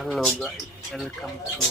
Hello guys, welcome to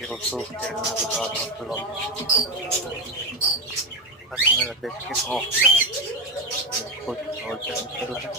YouTube channel Radha blogging. आज मेरा देखिए ऑप्शन कुछ और कैंसिल है।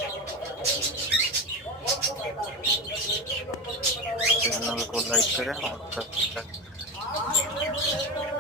चैनल को लाइक करें और सब्सक्राइब करें।